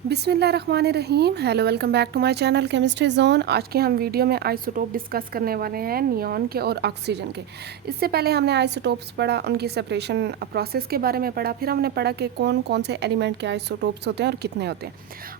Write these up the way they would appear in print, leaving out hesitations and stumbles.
बिस्मिल्लाहिर्रहमानिर्रहीम। Hello, welcome back to my channel chemistry zone. आज के हम वीडियो में आइसोटोप डिस्कस करने वाले हैं नियॉन के और ऑक्सीजन के। इससे पहले हमने आइसोटोप्स पढ़ा, उनकी सेपरेशन प्रोसेस के बारे में पढ़ा, फिर हमने पढ़ा कि कौन कौन से एलिमेंट के आइसोटोप्स होते हैं और कितने होते हैं।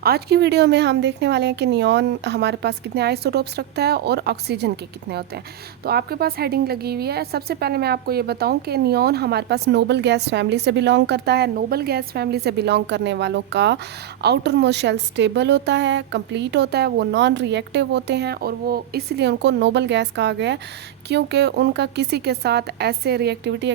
आज की वीडियो में हम देखने वाले हैं कि नियॉन हमारे पास कितने आइसोटोप्स रखता है और ऑक्सीजन के कितने होते हैं। तो आपके पास हेडिंग लगी हुई है। सबसे पहले मैं आपको ये बताऊँ कि नियॉन हमारे पास नोबल गैस फैमिली से बिलोंग करता है। नोबल गैस फैमिली से बिलोंग करने वालों का आउटर मोस्ट शेल स्टेबल होता है, कंप्लीट होता है, वो नॉन रिएक्टिव होते हैं और वो इसलिए उनको नोबल गैस कहा गया है क्योंकि उनका किसी के साथ ऐसे रिएक्टिविटी या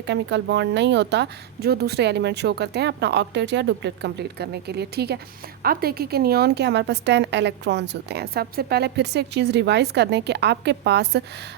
केमिकल बॉन्ड नहीं होता जो दूसरे एलिमेंट शो करते हैं अपना ऑक्टेट या डुप्लेट कंप्लीट करने के लिए। ठीक है, आप देखिए कि नियॉन के हमारे पास 10 इलेक्ट्रॉन्स होते हैं। सबसे पहले फिर से एक चीज़ रिवाइज कर दें कि आपके पास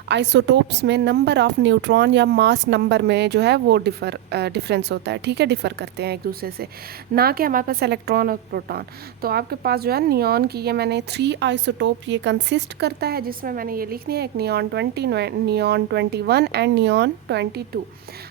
आइसोटोप्स में नंबर ऑफ न्यूट्रॉन या मास नंबर में जो है वो डिफरेंस होता है। ठीक है, डिफर करते हैं एक दूसरे से, ना कि हमारे पास इलेक्ट्रॉन और प्रोटॉन। तो आपके पास जो है नियॉन की ये मैंने 3 आइसोटोप ये कंसिस्ट करता है, जिसमें मैंने ये लिखनी है एक नियॉन 20, नियॉन 21 एंड नियॉन 22।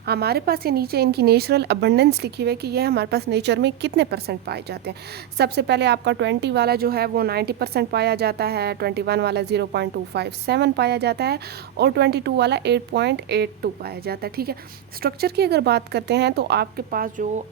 हमारे पास ये नीचे इनकी नेचुरल अबंडेंस लिखी हुई है कि ये हमारे पास नेचर में कितने परसेंट पाए जाते हैं। सबसे पहले आपका 20 वाला जो है वो 90% पाया जाता है, 21 वाला 0.257 पाया जाता है और 22 वाला 8.82 पाया जाता है। ठीक है, स्ट्रक्चर की अगर बात करते हैं तो आपके पास जो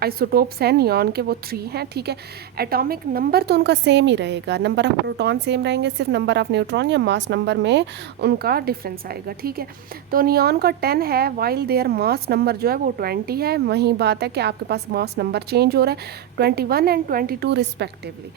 आइसोटोप्स हैं नियॉन के वो 3 हैं। ठीक है, एटॉमिक नंबर तो उनका सेम ही रहेगा, नंबर ऑफ प्रोटॉन सेम रहेंगे, सिर्फ नंबर ऑफ न्यूट्रॉन या मास नंबर में उनका डिफरेंस आएगा। ठीक है, तो नियॉन का 10 है वाइल देयर मास नंबर जो है वो 20 है। वही बात है कि आपके पास मास नंबर चेंज हो रहा है 21 एंड 22 रिस्पेक्टिवली।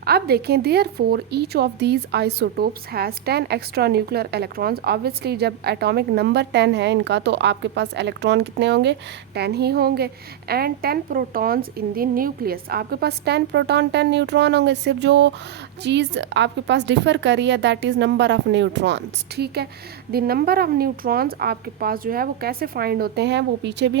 अब देखें, therefore each of these isotopes has 10 extra nuclear electrons. Obviously जब एटॉमिक नंबर 10 है इनका तो आपके पास इलेक्ट्रॉन कितने होंगे, 10 ही होंगे। And 10 protons in the nucleus, आपके पास 10 प्रोटॉन 10 न्यूट्रॉन होंगे। सिर्फ जो चीज़ आपके पास डिफर कर रही है that is number of neutrons. ठीक है, द नंबर ऑफ न्यूट्रॉन्स आपके पास जो है वो कैसे फाइंड होते हैं, वो पीछे भी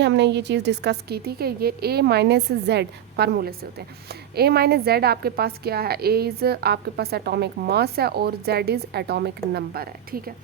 हमने ये चीज़ डिस्कस की थी कि ये ए माइनस जेड फार्मूले से होते हैं। ए माइनस जेड आपके पास क्या है, ए इज़ आपके पास एटॉमिक मास है और जेड इज़ एटॉमिक नंबर है। ठीक है,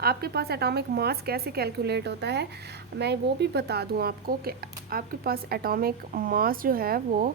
आपके पास एटॉमिक मास कैसे कैलकुलेट होता है मैं वो भी बता दूं आपको कि आपके पास एटॉमिक मास जो है वो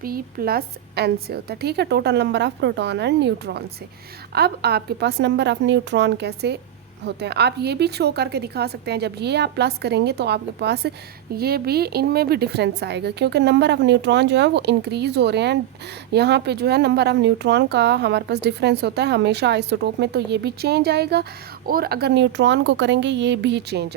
P प्लस N से होता है। ठीक है, total number of proton and neutron से। अब आपके पास नंबर ऑफ न्यूट्रॉन कैसे होते हैं आप ये भी शो करके दिखा सकते हैं। जब ये आप प्लस करेंगे तो आपके पास ये भी इनमें भी डिफरेंस आएगा क्योंकि नंबर ऑफ़ न्यूट्रॉन जो है वो इंक्रीज़ हो रहे हैं। यहाँ पे जो है नंबर ऑफ़ न्यूट्रॉन का हमारे पास डिफरेंस होता है हमेशा आइसोटोप में, तो ये भी चेंज आएगा और अगर न्यूट्रॉन को करेंगे ये भी चेंज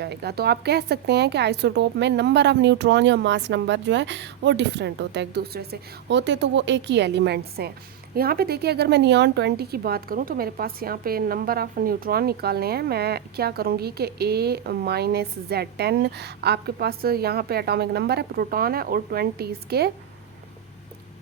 आएगा। तो आप कह सकते हैं कि आइसोटोप में नंबर ऑफ़ न्यूट्रॉन या मास नंबर जो है वो डिफरेंट होता है एक दूसरे से, होते तो वो एक ही एलिमेंट्स हैं। यहाँ पे देखिए, अगर मैं नियॉन 20 की बात करूँ तो मेरे पास यहाँ पे नंबर ऑफ़ न्यूट्रॉन निकालने हैं। मैं क्या करूँगी कि ए माइनस जेड 10 आपके पास यहाँ पे एटॉमिक नंबर है, प्रोटॉन है और 20 इसके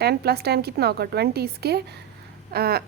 10 प्लस 10 कितना होगा 20 इसके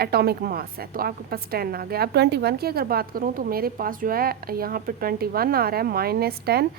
एटॉमिक मास है, तो आपके पास 10 आ गया। अब 21 की अगर बात करूँ तो मेरे पास जो है यहाँ पे 21 आ रहा है, माइनस 10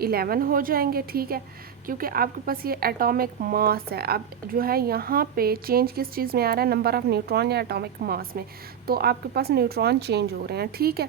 11 हो जाएंगे। ठीक है, क्योंकि आपके पास ये एटॉमिक मास है। अब जो है यहाँ पे चेंज किस चीज़ में आ रहा है, नंबर ऑफ़ न्यूट्रॉन या एटॉमिक मास में, तो आपके पास न्यूट्रॉन चेंज हो रहे हैं। ठीक है,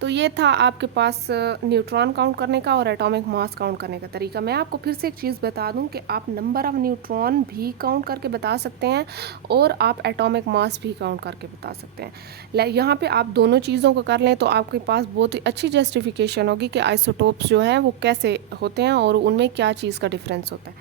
तो ये था आपके पास न्यूट्रॉन काउंट करने का और एटॉमिक मास काउंट करने का तरीका। मैं आपको फिर से एक चीज़ बता दूं कि आप नंबर ऑफ़ न्यूट्रॉन भी काउंट करके बता सकते हैं और आप एटॉमिक मास भी काउंट करके बता सकते हैं। यहाँ पे आप दोनों चीज़ों को कर लें तो आपके पास बहुत ही अच्छी जस्टिफिकेशन होगी कि आइसोटोप्स जो हैं वो कैसे होते हैं और उनमें क्या चीज़ का डिफरेंस होता है।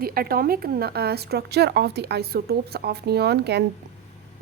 The atomic structure of the isotopes of neon can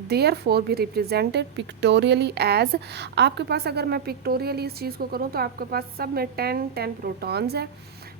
therefore be represented pictorially as, आपके पास अगर मैं पिक्टोरियली इस चीज़ को करूँ तो आपके पास सब में 10 प्रोटॉन्स है।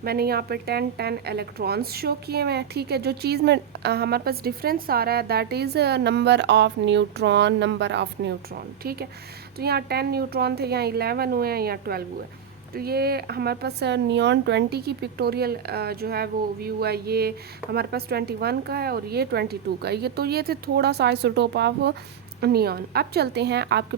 मैंने यहाँ पे 10 इलेक्ट्रॉन्स शो किए हुए हैं। ठीक है, जो चीज़ में हमारे पास डिफरेंस आ रहा है that is number of neutron, number of neutron. ठीक है, तो यहाँ 10 न्यूट्रॉन थे, यहाँ 11 हुए हैं, यहाँ 12 हुए। तो ये हमारे पास नियॉन 20 की पिक्टोरियल जो है वो व्यू है, ये हमारे पास 21 का है और ये 22 का है। ये तो ये थे थोड़ा सा आइसोटोप ऑफ नियॉन। अब चलते हैं आपके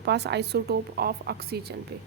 पास आइसोटोप ऑफ ऑक्सीजन पे।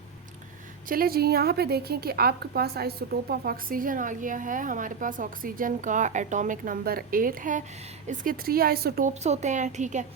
चलिए जी, यहाँ पे देखें कि आपके पास आइसोटोप ऑफ ऑक्सीजन आ गया है। हमारे पास ऑक्सीजन का एटॉमिक नंबर 8 है। इसके 3 आइसोटोप्स होते हैं। ठीक है,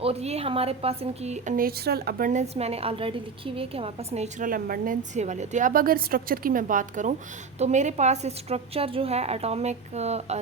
और ये हमारे पास इनकी नेचुरल अबंडेंस मैंने ऑलरेडी लिखी हुई है कि हमारे पास नेचुरल अबंडेंस ये वाली होती है। अब अगर स्ट्रक्चर की मैं बात करूं तो मेरे पास स्ट्रक्चर जो है atomic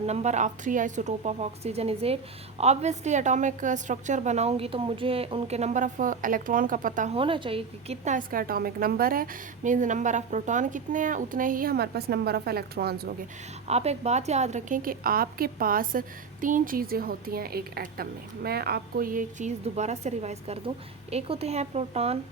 number of 3 isotope of oxygen is 8। Obviously atomic structure बनाऊंगी तो मुझे उनके नंबर ऑफ इलेक्ट्रॉन का पता होना चाहिए कि कितना इसका एटॉमिक नंबर है, मीन्स नंबर ऑफ प्रोटॉन कितने हैं, उतने ही हमारे पास नंबर ऑफ इलेक्ट्रॉन्स होंगे। आप एक बात याद रखें कि आपके पास 3 चीज़ें होती हैं एक एटम में। मैं आपको ये चीज़ दोबारा से रिवाइज कर दूं। एक होते हैं प्रोटॉन,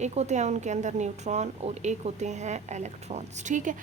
एक होते हैं उनके अंदर न्यूट्रॉन और एक होते हैं इलेक्ट्रॉन्स। ठीक है,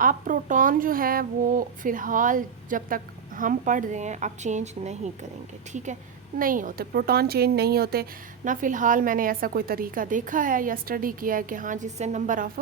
आप प्रोटॉन जो है वो फ़िलहाल जब तक हम पढ़ रहे हैं आप चेंज नहीं करेंगे। ठीक है, नहीं होते प्रोटॉन, चेंज नहीं होते ना। फ़िलहाल मैंने ऐसा कोई तरीका देखा है या स्टडी किया है कि हाँ जिससे नंबर ऑफ़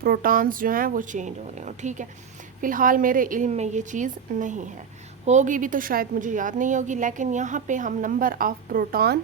प्रोटॉन्स जो हैं वो चेंज हो रहे हो। ठीक है, फ़िलहाल मेरे इल्म में ये चीज़ नहीं है, होगी भी तो शायद मुझे याद नहीं होगी। लेकिन यहाँ पे हम नंबर ऑफ़ प्रोटॉन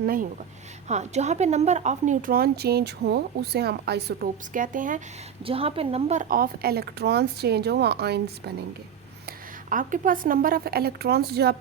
नहीं होगा। हाँ, जहाँ पे नंबर ऑफ़ न्यूट्रॉन चेंज हो उसे हम आइसोटोप्स कहते हैं। जहाँ पे नंबर ऑफ़ इलेक्ट्रॉन्स चेंज हो वहाँ आयंस बनेंगे। आपके पास नंबर ऑफ़ इलेक्ट्रॉन्स जब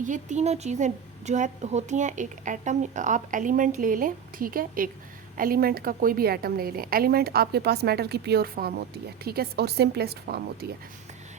ये तीनों चीज़ें जो है होती हैं एक एटम, आप एलिमेंट ले लें। ठीक है, एक एलिमेंट का कोई भी एटम ले लें। एलिमेंट आपके पास मैटर की प्योर फॉर्म होती है, ठीक है, और सिंपलेस्ट फॉर्म होती है।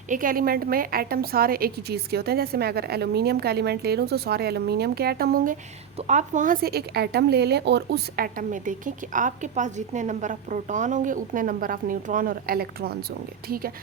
एक एलिमेंट में एटम सारे एक ही चीज़ के होते हैं। जैसे मैं अगर एल्यूमिनियम का एलिमेंट ले लूँ तो सारे एल्यूमिनियम के एटम होंगे। तो आप वहाँ से एक एटम ले लें और उस एटम में देखें कि आपके पास जितने नंबर ऑफ़ प्रोटॉन होंगे उतने नंबर ऑफ़ न्यूट्रॉन और इलेक्ट्रॉन्स होंगे। ठीक है,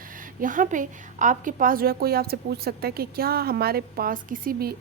यहाँ पे आपके पास जो है कोई आपसे पूछ सकता है कि क्या हमारे पास किसी भी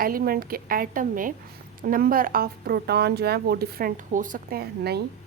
एलिमेंट के एटम में नंबर ऑफ़ प्रोटॉन जो है वो डिफरेंट हो सकते हैं?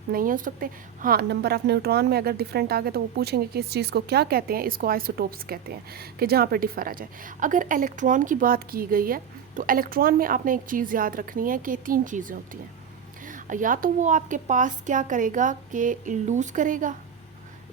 नहीं हो सकते। हाँ, नंबर ऑफ़ न्यूट्रॉन में अगर डिफरेंट आ गए तो वो पूछेंगे कि इस चीज़ को क्या कहते हैं, इसको आइसोटोप्स कहते हैं, कि जहाँ पे डिफर आ जाए। अगर इलेक्ट्रॉन की बात की गई है तो इलेक्ट्रॉन में आपने एक चीज़ याद रखनी है कि 3 चीज़ें होती हैं। या तो वो आपके पास क्या करेगा कि लूज़ करेगा,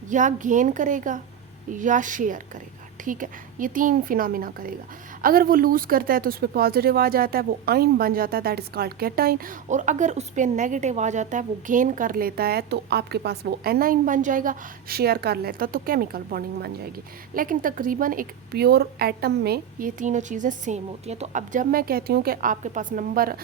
या गेन करेगा, या शेयर करेगा। ठीक है, ये 3 फिनोमिना करेगा। अगर वो लूज़ करता है तो उस पर पॉजिटिव आ जाता है, वो आइन बन जाता है, दैट इज़ कॉल्ड कैटाइन। और अगर उस पर नेगेटिव आ जाता है, वो गेन कर लेता है, तो आपके पास वो एनाइन बन जाएगा। शेयर कर लेता तो केमिकल बॉन्डिंग बन जाएगी। लेकिन तकरीबन एक प्योर एटम में ये तीनों चीज़ें सेम होती हैं। तो अब जब मैं कहती हूँ कि आपके पास नंबर,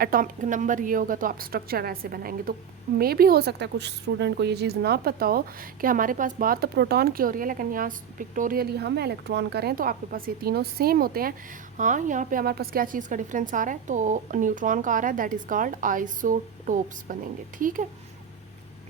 एटॉमिक नंबर ये होगा तो आप स्ट्रक्चर ऐसे बनाएंगे, तो मे भी हो सकता है कुछ स्टूडेंट को ये चीज़ ना पता हो कि हमारे पास बात तो प्रोटॉन की हो रही है लेकिन यहाँ पिक्टोरियली हम इलेक्ट्रॉन करें तो आपके पास ये तीनों सेम होते हैं। हाँ, यहाँ पे हमारे पास क्या चीज़ का डिफरेंस आ रहा है, तो न्यूट्रॉन का आ रहा है, दैट इज़ कॉल्ड आइसोटोप्स बनेंगे। ठीक है,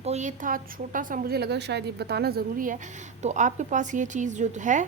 तो ये था छोटा सा, मुझे लगा शायद ये बताना ज़रूरी है। तो आपके पास ये चीज़ जो है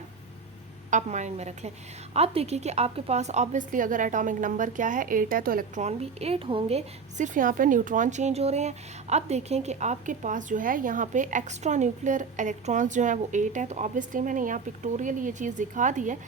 आप माइंड में रख लें। आप देखिए कि आपके पास ऑब्वियसली अगर एटॉमिक नंबर क्या है 8 है तो इलेक्ट्रॉन भी 8 होंगे, सिर्फ यहाँ पे न्यूट्रॉन चेंज हो रहे हैं। अब देखें कि आपके पास जो है यहाँ पे एक्स्ट्रा न्यूक्लियर इलेक्ट्रॉन्स जो है वो 8 है। तो ऑब्वियसली मैंने यहाँ पिक्टोरियल ये चीज़ दिखा दी है।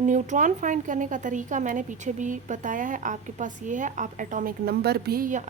न्यूट्रॉन फाइंड करने का तरीका मैंने पीछे भी बताया है। आपके पास ये है, आप एटॉमिक नंबर भी या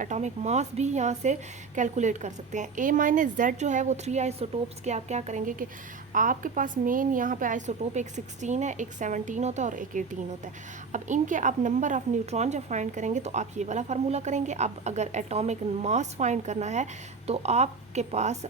एटॉमिक मास भी यहाँ से कैलकुलेट कर सकते हैं। A-Z जो है वो 3 आइसोटोप्स के आप क्या करेंगे कि आपके पास मेन यहाँ पे आइसोटोप एक 16 है, एक 17 होता है और एक 18 होता है। अब इनके आप नंबर ऑफ़ न्यूट्रॉन जब फाइंड करेंगे तो आप ये वाला फार्मूला करेंगे। अब अगर एटॉमिक मास फाइंड करना है तो आपके पास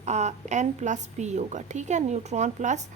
N+P होगा। ठीक है, न्यूट्रॉन प्लस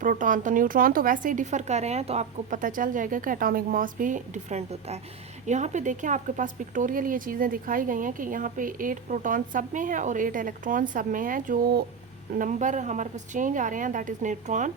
प्रोटॉन। तो न्यूट्रॉन तो वैसे ही डिफ़र कर रहे हैं तो आपको पता चल जाएगा कि एटॉमिक मास भी डिफरेंट होता है। यहाँ पे देखें आपके पास पिक्टोरियल ये चीज़ें दिखाई गई हैं कि यहाँ पे 8 प्रोटॉन सब में है और 8 इलेक्ट्रॉन सब में है। जो नंबर हमारे पास चेंज आ रहे हैं दैट इज़ न्यूट्रॉन।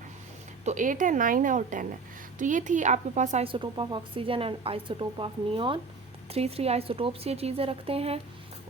तो 8 है, 9 है और 10 है। तो ये थी आपके पास isotope of oxygen and isotope of neon. 3 isotopes ये चीज़ें रखते हैं।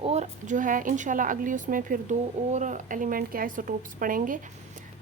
और जो है इंशाल्लाह अगली उसमें फिर 2 और एलिमेंट के आइसोटोप्स पढ़ेंगे।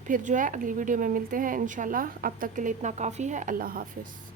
फिर जो है अगली वीडियो में मिलते हैं इंशाल्लाह। अब तक के लिए इतना काफ़ी है। अल्लाह हाफिज़।